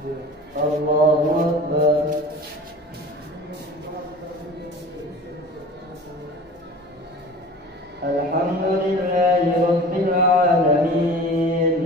الله أكبر. الحمد لله رب العالمين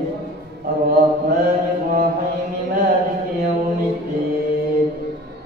الرحمن الرحيم مالك يوم الدين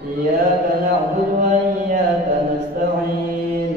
إياك نعبد وإياك نستعين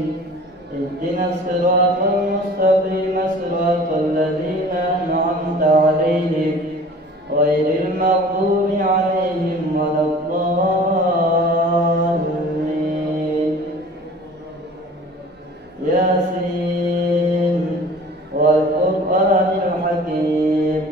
اهدنا الصراط المستقيم صراط الذين أنعمت عليهم غير المغضوب عليهم ولا الضالين. ياسين والقرآن الحكيم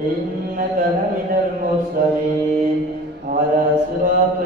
إنك لمن المرسلين على صراط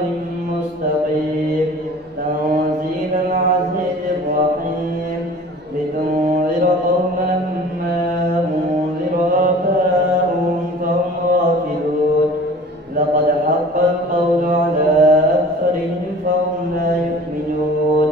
مستقيم تنزيل العزيز الرحيم لتنذر قوما ما أنذر آباؤهم فهم غافلون لقد حق القول على أكثرهم فهم لا يؤمنون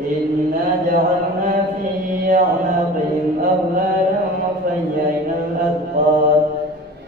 إنا جعلنا في أعناقهم أغلالا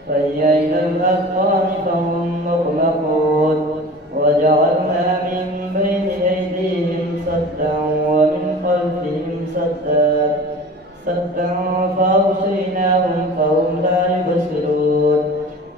فهي الأذقان فهم مقمحون وجعلنا من بين أيديهم سدا ومن خلفهم سدا فأغشيناهم فهم لا يبصرون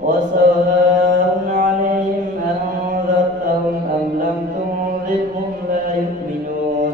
وسواء عليهم أنذرتهم أم لم تنذرهم لا يؤمنون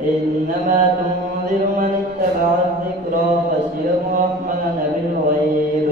إنما تنذر من اتبع الذكر وخشي الرحمن بالغيب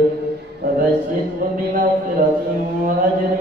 فبشره بمغفرة وأجر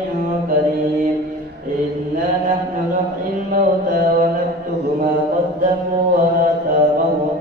كريم. إنا نحن نحيي الموتى ونكتب ما قدموا وآثارهم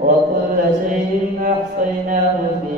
وكل شيء أحصيناه في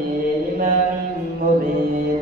إمام مبين.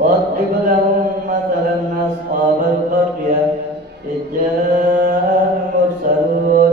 واضرب لهم مثلا أصحاب القرية إذ جاء المرسلون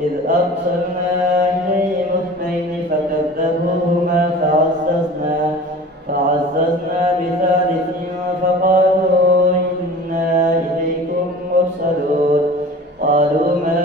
إذ أرسلنا إليهم اثنين فكذبوهما فعززنا بثالث فقالوا إنا إليكم مرسلون قالوا ما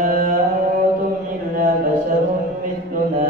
أنتم إلا بشر مثلنا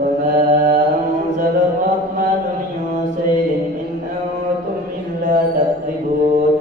وما أنزل الرحمن من شيء إن أنتم إلا تكذبون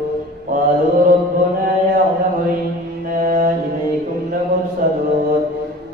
قالوا ربنا يعلم إنا إليكم لمرسلون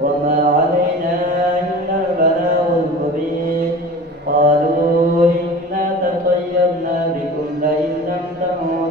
وما علينا إلا البلاغ المبين. قالوا إنا تطيرنا بكم لئن لم تنتهوا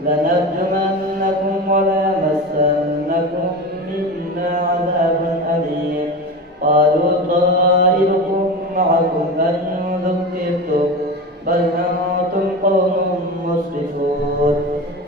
لنرجمنكم وليمسنكم منا عذاب أليم. قالوا طائركم معكم بل ذكرتم بل أنتم قوم مسرفون.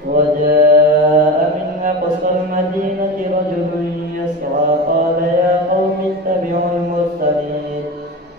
وجاء من أقصى المدينة رجل يسعى قال يا قوم اتبعوا المرسلين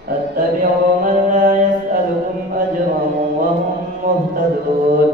اتبعوا من لا يسألكم أجرا وهم مهتدون.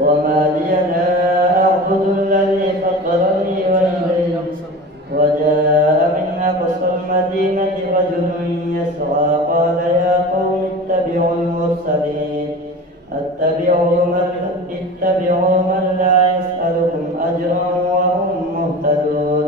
وما لي لا أعبد الذي فطرني وإليه. وجاء من أقصى المدينة رجل يسعى قال يا قوم اتبعوا المرسلين اتبعوا من لا يسألكم أجرا وهم مهتدون.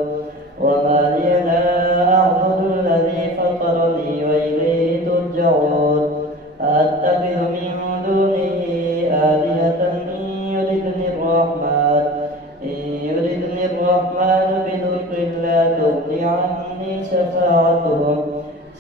وما لي لا أعبد الذي فطرني وإليه ترجعون. أتخذ من دونه آلهة إن يردني الرحمن بضر لا تغني عني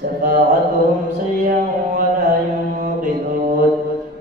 شفاعتهم شيئا ولا ينقذون.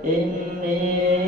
إني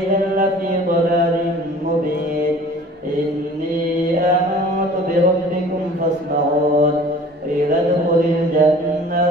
إذا لفي ضلال مبين. إني آمنت بربكم فاسمعون. قيل ادخل الجنة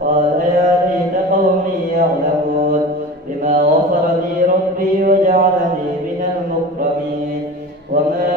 قال يا ليت قومي يعلمون بما غفر لي ربي وجعلني من المكرمين. وما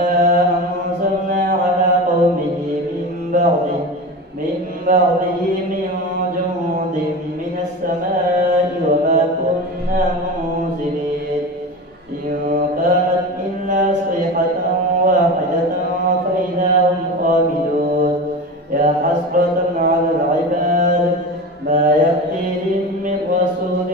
أنزلنا على قومه من بعده من جند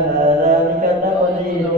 لها ذلك تقدير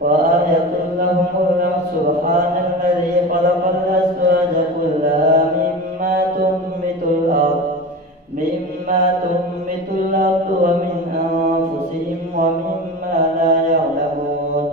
وآية لهم الأرض سبحان الذي خلق الأزواج كلها مما تنبت الأرض ومن أنفسهم ومما لا يعلمون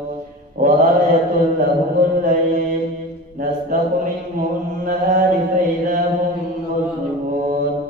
وآية لهم الليل نسلخ منه النهار فإذا هم مظلمون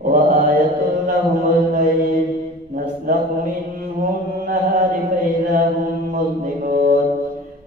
وآية لهم الليل نسلخ منه النهار فإذا هم مظلمون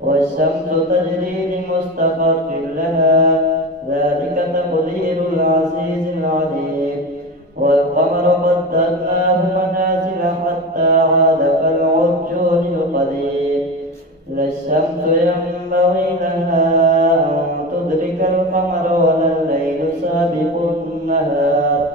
والشمس تجري لمستقر لها ذلك تقدير العزيز العليم والقمر قدرناه منازل حتى عاد كالعرجون القديم لا الشمس ينبغي لها أن تدرك القمر ولا الليل سابق النهار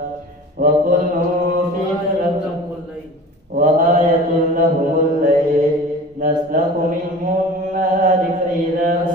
وكل في فلك وآية لهم الليل نسلخ منه النهار فإذا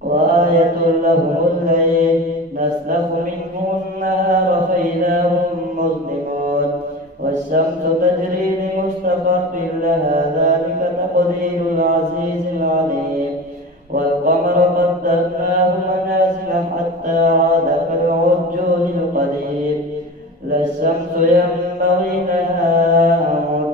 وآية لهم الليل نسلخ منه النهار فإذا هم مظلمون والشمس تجري لمستقر لها ذلك تقدير العزيز العليم والقمر قدرناه منازل حتى عاد كالعرجون القديم لا الشمس ينبغي لها أن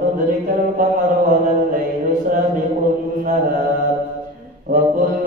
تدرك القمر ولا الليل سابق النهار وكل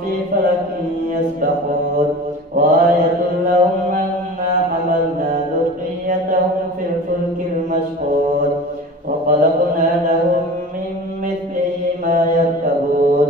في فلك يسبحون وآية لهم أنا حملنا ذريتهم في الفلك المشحون وخلقنا لهم من مثله ما يركبون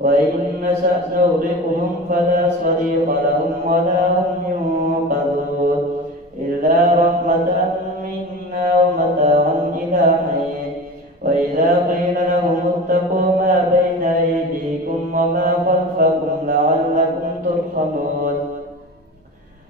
وإن نشأ نغرقهم فلا صريخ لهم ولا هم ينقذون إلا رحمة منا ومتاعا إلى حين وإذا قيل لهم اتقوا ما بين أيديكم وما خلفكم لعلكم ترحمون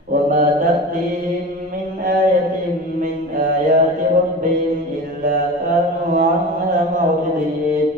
وما تأتيهم من آية من آيات ربهم إلا كانوا عنها معرضين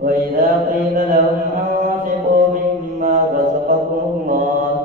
وإذا قيل لهم أنفقوا مما رزقكم الله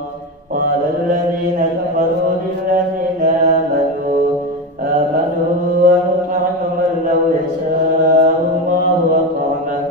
قال الذين كفروا للذين آمنوا ونطعم من لو يشاء الله أطعمه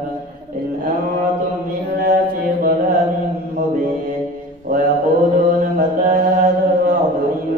إن أنتم إلا في ضلال مبين ويقولون متى هذا الوعد إن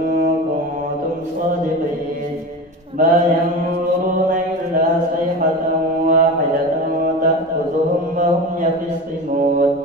كنتم صادقين ما ينظرون إلا صيحة واحدة تأخذهم وهم يخصمون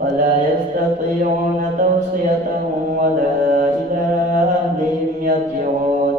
فلا يستطيعون توصية ولا إلى أهلهم يرجعون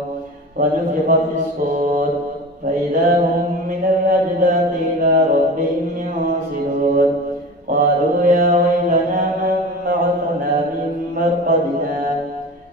ونفخ في الصور فإذا هم من الأجداث إلى ربهم ينسلون قالوا يا ويلنا من بعثنا من مرقدنا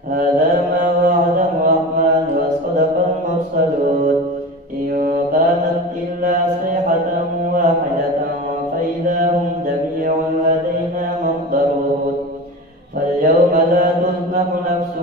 هذا ما وعد الرحمن وصدق المرسلون إن كانت إلا صيحة واحدة فإذا هم جميع لدينا محضرون فاليوم لا تظلم نفس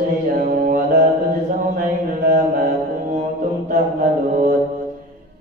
شيئا ولا تجزون إلا ما كنتم تعملون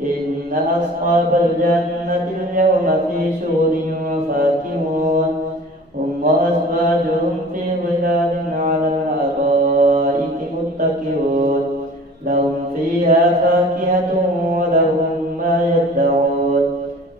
إن أصحاب الجنة اليوم في شغل فاكهون هم وأزواجهم في ظلال على الأرائك متكئون لهم فيها فاكهة ولهم ما يدعون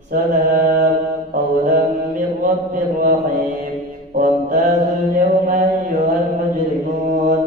سلام قولا من رب رحيم وامتازوا اليوم أيها المجرمون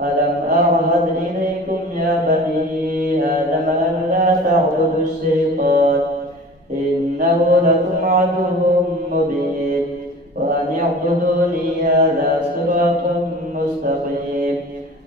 ألم أعهد إليكم يا بني آدم أن لا تعبدوا الشيطان إنه لكم عدو مبين وأن اعبدوني هذا صراط مستقيم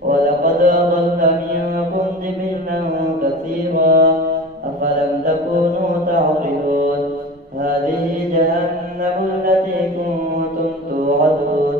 ولقد أضل منكم جبلا كثيرا أفلم تكونوا تعقلون هذه جهنم التي كنتم توعدون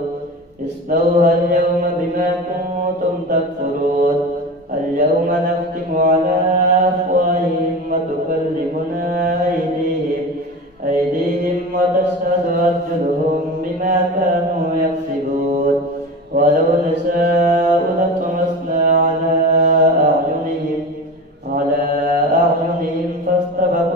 اصلوها اليوم بما كنتم تكفرون اليوم نختم على أفواههم وتكلمنا أيديهم وتشهد أرجلهم بما كانوا يكسبون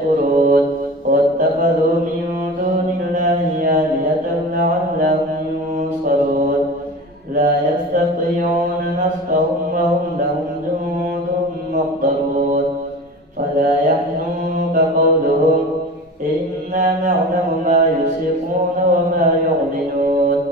يشكرون واتخذوا من دون الله آلهة لعلهم ينصرون لا يستطيعون نصرهم وهم لهم جند محضرون فلا يحزنك قولهم إنا نعلم ما يسرون وما يعلنون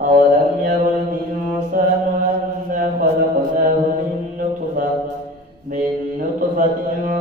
أولم ير الإنسان أنا خلقناه من نطفة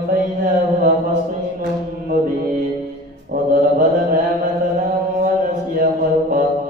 فإذا هو خصيم مبين وضرب لنا مثلا ونسي خلقه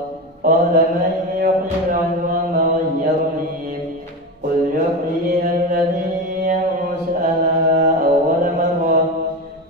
قال من يحيي العظام وهي رميم قل يحييها الذي أنشأها أول مرة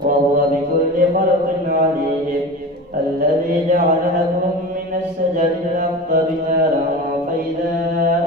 وهو بكل خلق عليم الذي جعل لكم من الشجر الأخضر نارا فإذا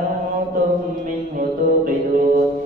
أنتم منه توقدون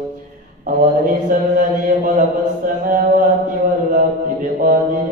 أوليس الذي خلق السماوات والأرض بقادر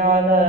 على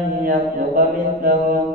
أن يخلق مثلهم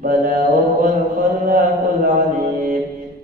بلى وهو الخلاق العليم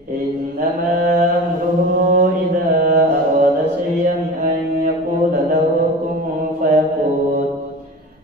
إنما أمره إذا أراد شيئا أن يقول له كن فيكون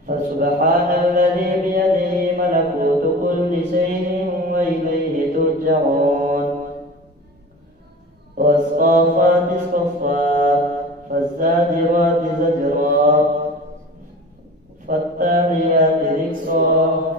فسبحان الذي بيده ملكوت كل شيء وإليه ترجعون والصافات صفا فالزاجرات زجرا فالتاليات ذكرا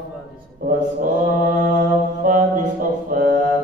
والصافات صفا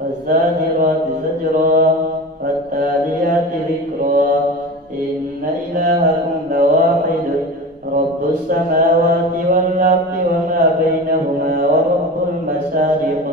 فالزاجرات زجرا فالتاليات ذكرا إن إلهكم لواحد رب السماوات والأرض وما بينهما ورب المشارق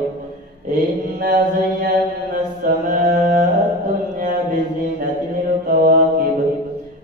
إنا زينا السماء الدنيا بزينة للكواكب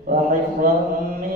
وحفظا من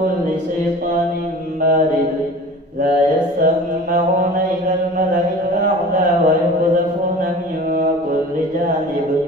كل شيطان مارد لا يسمعون إلى الملأ الأعلى ويقذفون من كل جانب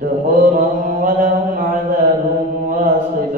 دحورا ولهم عذاب واصب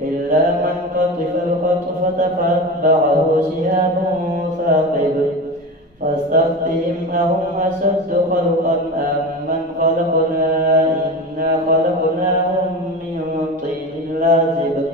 إلا من خطف الخطفة فأتبعه شهاب ثاقب فاستفتهم أهم أشد خلقا أم من خلقنا إنا خلقناهم من طين لازب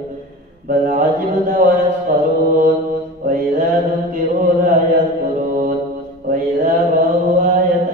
بل عجبت ويسخرون وإذا ذكروا لا يذكرون وإذا رأوا آية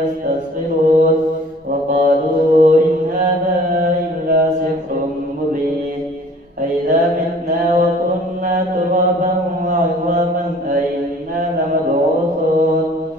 يستصغرون وقالوا إن هذا إلا سحر مبين أإذا متنا وكنا ترابا وعظاما أإنا لمبعوثون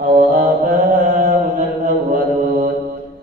أو آباؤنا الأولون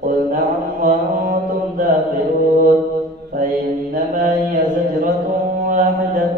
قل نعم وأنتم داخلون فإنما هي زجرة واحدة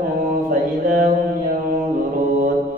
فإذا هم ينظرون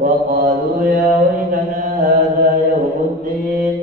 وقالوا يا ويلنا هذا يوم الدين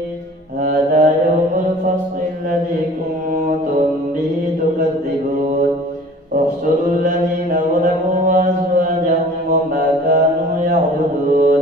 هذا يوم الفصل الذي كنتم به تكذبون احشروا الذين ظلموا وأزواجهم وما كانوا يعبدون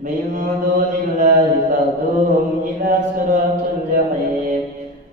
من دون الله فاهدوهم إلى صراط الجحيم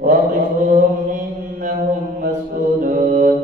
وقفوهم إنهم مسؤولون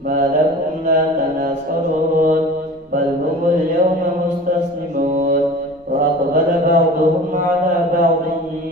ما لكم لا تناصرون بل هم اليوم مستسلمون وأقبل بعضهم على بعض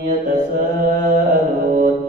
يتساءلون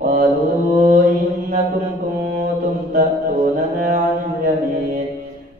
قالوا إنكم كنتم تأتوننا عن اليمين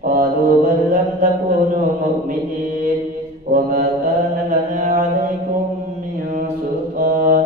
قالوا بل لم تكونوا مؤمنين وما كان لنا عليكم من سلطان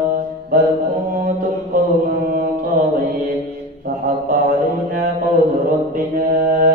بل كنتم قوما طاغين فحق علينا قول ربنا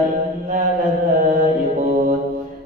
إنا لذائقون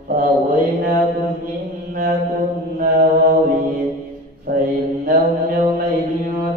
فأغويناكم إنا كنا غاوين فإنهم يومئذ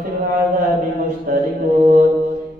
في العذاب مشتركون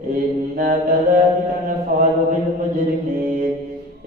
إنا كذلك نفعل بالمجرمين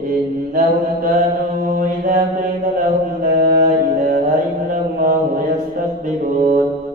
إنهم كانوا إذا قيل لهم لا إله إلا الله يستكبرون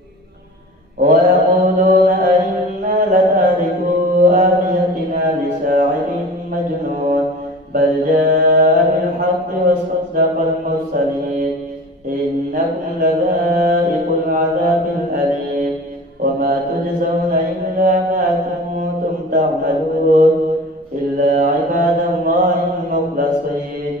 ويقولون أئنا لتاركو آلهتنا لشاعر مجنون بل جاء بالحق وصدق المرسلين إنكم لذائق العذاب الأليم وما تجزون إلا ما كنتم تعملون إلا عباد الله المخلصين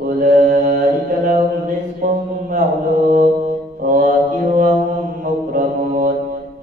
أولئك لهم رزق معلوم فواكه وهم مكرمون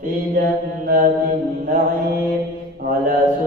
في جنات النعيم على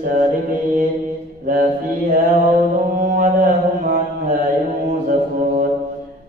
للسارقين لا فيها غول ولا هم عنها ينزفون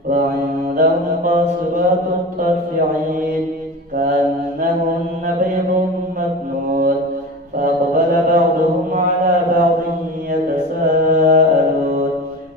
وعندهم قاصرات الطرف عين كأنهن بيض مكنون فأقبل بعضهم على بعض يتساءلون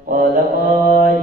قال قائل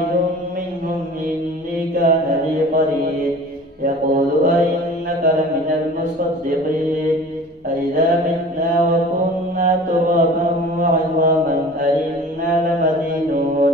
منهم إني كان لي قرين يقول أئنك لمن المصدقين أئذا متنا وكنا ترابا وعظاما أئنا لمدينون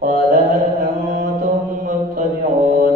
قال هل أنتم مطلعون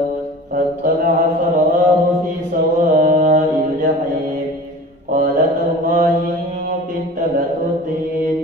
فاطلع فرآه في سواء الجحيم قال تالله إن كدت لتردين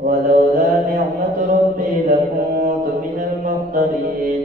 ولولا نعمة ربي لكنت من المحضرين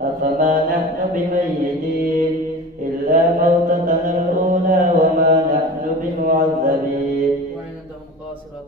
أفما نحن بميتين إلا موتتنا الأولى وما نحن بمعذبين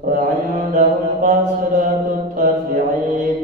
وعندهم قاصرات الطرف عين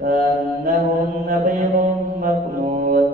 كأنهن بيض مكنون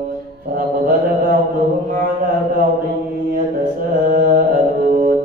فأقبل بعضهم على بعض يتساءلون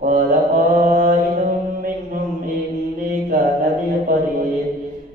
قال قائل منهم إني كان لي قرين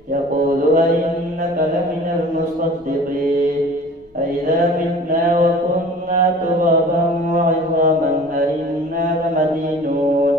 يقول أئنك لمن المصدقين أئذا متنا وكنا ترابا وعظاما أئنا لمدينون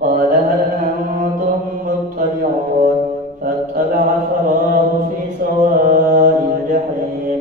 قال هل أنتم مطلعون فاطلع فرآه في سواء الجحيم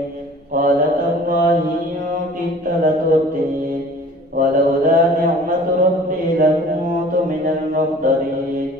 قال تالله إن كدت لتردين ولولا نعمة ربي لكنت من المحضرين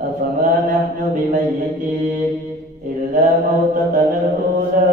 أفما نحن بميتين إلا موتتنا الأولى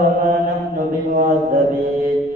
وما نحن بمعذبين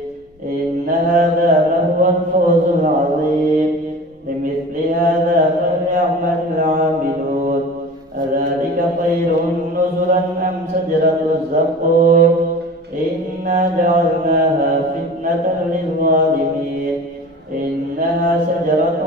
إن هذا لهو الفوز العظيم لمثل هذا فليعمل العاملون أذلك خير نزلا أم شجرة الزقوم إنا جعلناها فتنة للظالمين إنها شجرة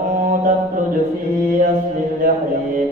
تخرج في أصل الجحيم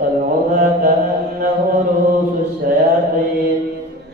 طلعها كأنه رؤوس الشياطين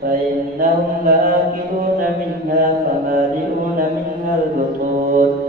فإنهم لآكلون منها فمالئون منها البطون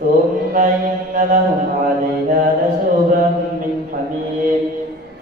ثم إن لهم عليها لشوبا من حميم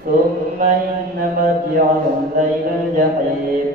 ثم إن مرجعهم لإلى الجحيم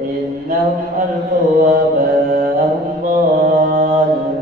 إنهم ألفوا آباءهم ضالين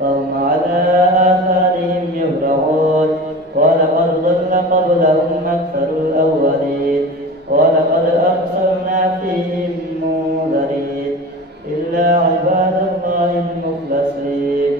فهم على آثارهم يهرعون ولقد ضل قبلهم أكثر الأولين ولقد أرسلنا فيهم منذرين إلا عباد الله المخلصين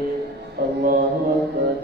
الله أكبر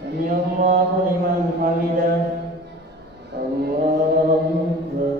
سمع الله لمن حمده الله أكبر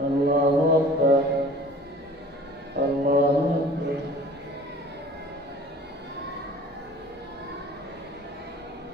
الله أكبر الله أكبر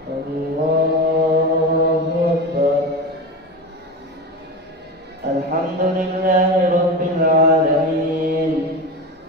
الله أكبر الحمد لله رب العالمين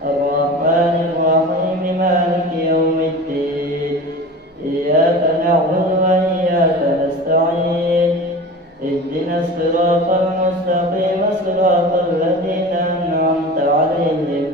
الرحمن الرحيم مالك يوم الدين إياك نعبد وإياك نستعين اهدنا الصراط المستقيم صراط الذين أنعمت عليهم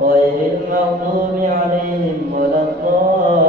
غير المغضوب عليهم ولا الضالين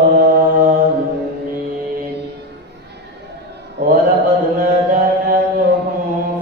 ولقد نادانا نوح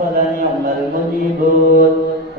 فلنعم المجيبون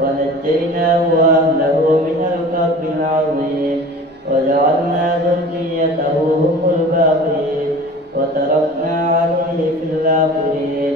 ونجيناه وأهله من الكرب العظيم وجعلنا ذريته هم الباقين وتركنا عليه في الآخرين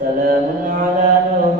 سلام على نوح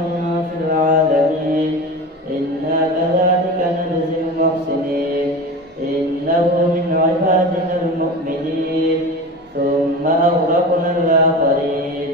في العالمين إنا كذلك نجزي المحسنين إنه من عبادنا المؤمنين ثم أغرقنا الآخرين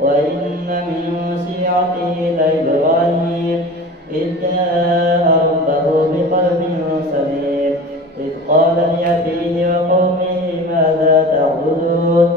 وإن من شيعته لإبراهيم إذ جاء ربه بقلب سليم إذ قال لأبيه وقومه ماذا تعبدون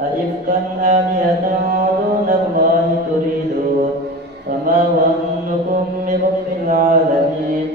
أئفكا آلهة دون الله تريدون فما ظنكم برب العالمين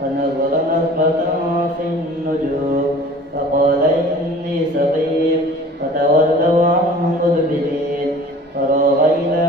فنظر نظرة في النجوم فقال إني سقيم فتولوا عنه مدبرين فراغ إلى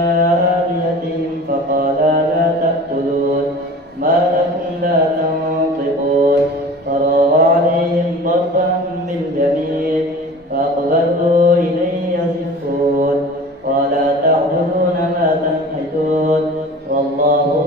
آلهتهم فقال لا تأتوا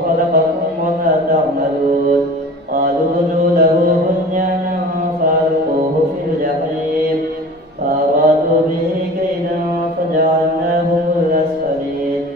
خلقكم وما تعملون قالوا ابنوا له بنيانا فألقوه في الجحيم فأرادوا به كيدا فجعلناهم الأسفلين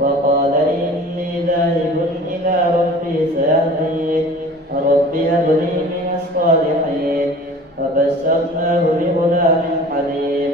وقال إني ذاهب إلى ربي سيهدين رب هب لي من الصالحين فبشرناه بغلام حليم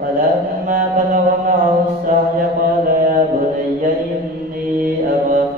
فلما بلغ معه السعي قال يا بني إني أرى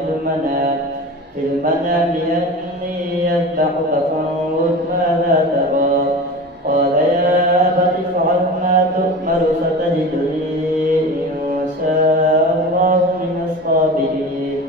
في المنام أني أذبحك فانظر ماذا ترى قال يا أبت افعل ما تؤمر ستجدني إن شاء الله من الصابرين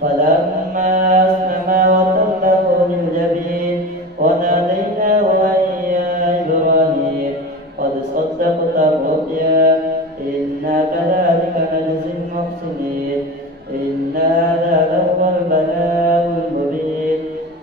فلما أسلما وتله للجبين وناديناه أن يا إبراهيم قد صدقت الرؤيا إنا كذلك نجزي المحسنين إن هذا لهو البلاء المبين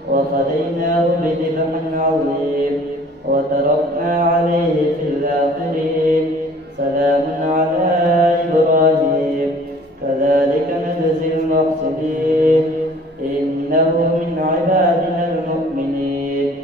وفديناه بذبح عظيم وتركنا عليه في الآخرين سلام على إبراهيم كذلك نجزي المحسنين إنه من عبادنا المؤمنين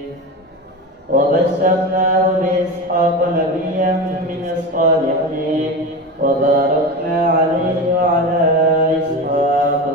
وبشرناه بإسحاق نبيا من الصالحين وباركنا عليه وعلى إسحاق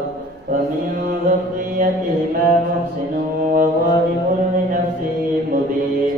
ومن ذريتهما محسن وظالم لنفسه مبين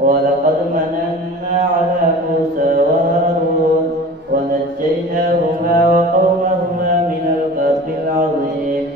ولقد مننا على موسى وهارون ونجيناهما وقومهما من الكرب العظيم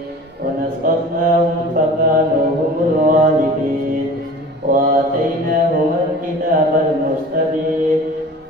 ونصرناهم فكانوا هم الغالبين وآتيناهما الكتاب المستبين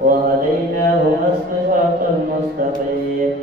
وهديناهما الصراط المستقيم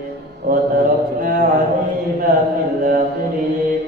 وتركنا عليهما في الآخرين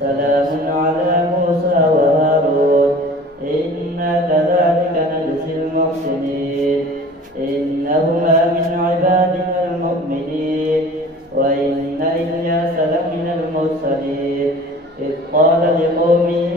سلام على موسى وهارون إنا كذلك نجزي المحسنين إنهما من عبادنا المؤمنين وإن إلياس لمن المرسلين إذ قال لقومه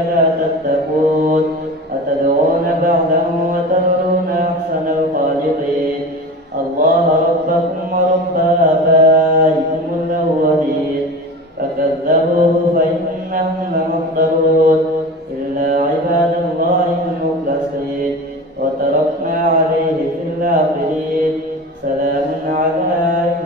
ألا تتقون أتدعون بعدا وتذرون أحسن الخالقين الله ربكم ورب آبائكم الأولين فكذبوه فإنهم لمحضرون إلا عباد الله المخلصين وتركنا عليه في الآخرين سلام على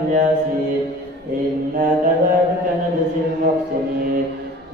ياسين إنا كذلك نجزي المحسنين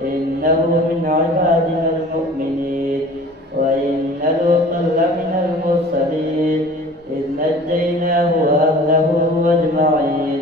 إنه من عبادنا المؤمنين وإن لوطا لمن المرسلين إذ نجيناه وأهله أجمعين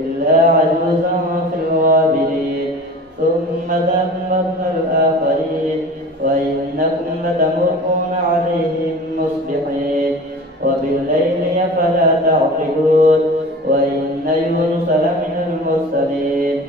إلا عجوزا في الغابرين ثم دمرنا الآخرين وإنكم لتمرون عليهم مصبحين وبالليل أفلا تعقلون وإن يونس لمن المرسلين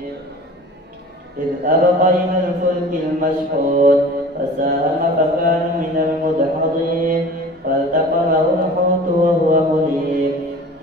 إذ أبق إلى الفلك المشحون فساهم فكان من المدحضين فالتقمه الحوت وهو مليم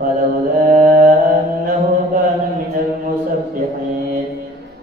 فلولا أنه كان من المسبحين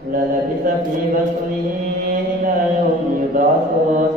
للبث في بطنه إلى يوم يبعثون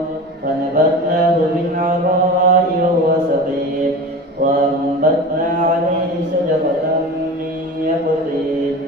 فنبذناه بالعراء وهو سقيم وأنبتنا عليه شجرة من يقطين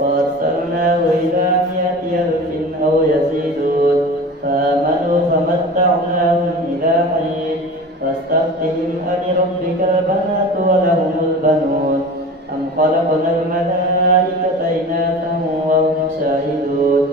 وأرسلناه إلى 100,000 أو يزيدون فآمنوا فمتعناهم إلى حين فاستفتهم ألربك البنات ولهم البنون أم خلقنا الملائكة إناثا وهم شاهدون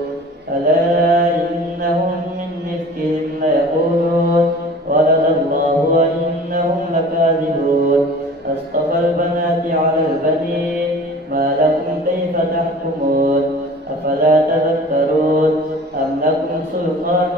ألا إنهم من إفكهم ليقولون ولد الله وإنهم لكاذبون أصطفى البنات على البنين ما لكم كيف تحكمون أفلا تذكرون أم لكم سلطان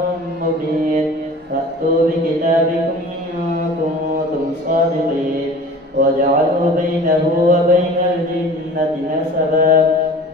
مبين فأتوا بكتابكم إن كنتم صادقين وجعلوا بينه وبين الجنة نسبا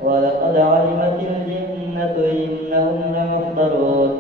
ولقد علمت الجنة إنهم لمحضرون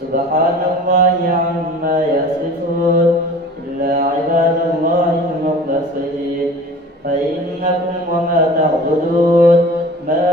سبحان الله عما يصفون إلا عباد الله المخلصين فإنكم وما تعبدون ما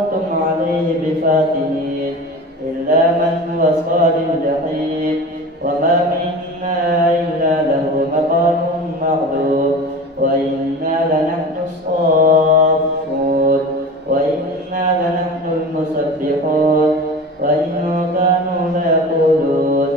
أنتم عليه بفاتنين إلا من هو صال الجحيم وما منا إلا له مقام معلوم وإنا لنحن الصافون وإنا لنحن المسبحون وإن كانوا ليقولون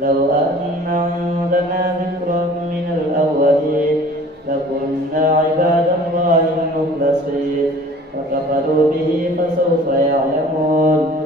لو أن عندنا ذكر من الأولين لكنا عباد الله المخلصين فكفروا به فسوف يعلمون.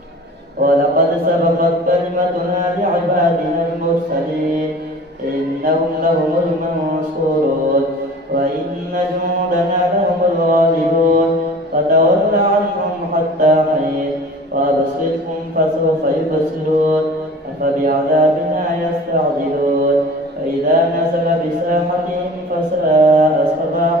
ولقد سبقت كلمتنا لعبادنا المرسلين إنهم لهم المنصورون وإن جندنا لهم الغالبون فتول عنهم حتى حين وأبصرهم فسوف يبصرون أفبعذابنا يستعجلون فإذا نزل بساحتهم فساء صباح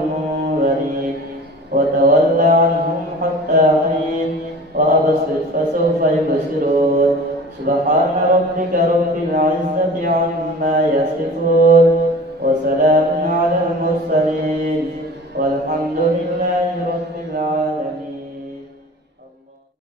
المنذرين وتول عنهم حتى حين وأبصر فسوف يبصرون. سبحان ربك رب العزة عما يصفون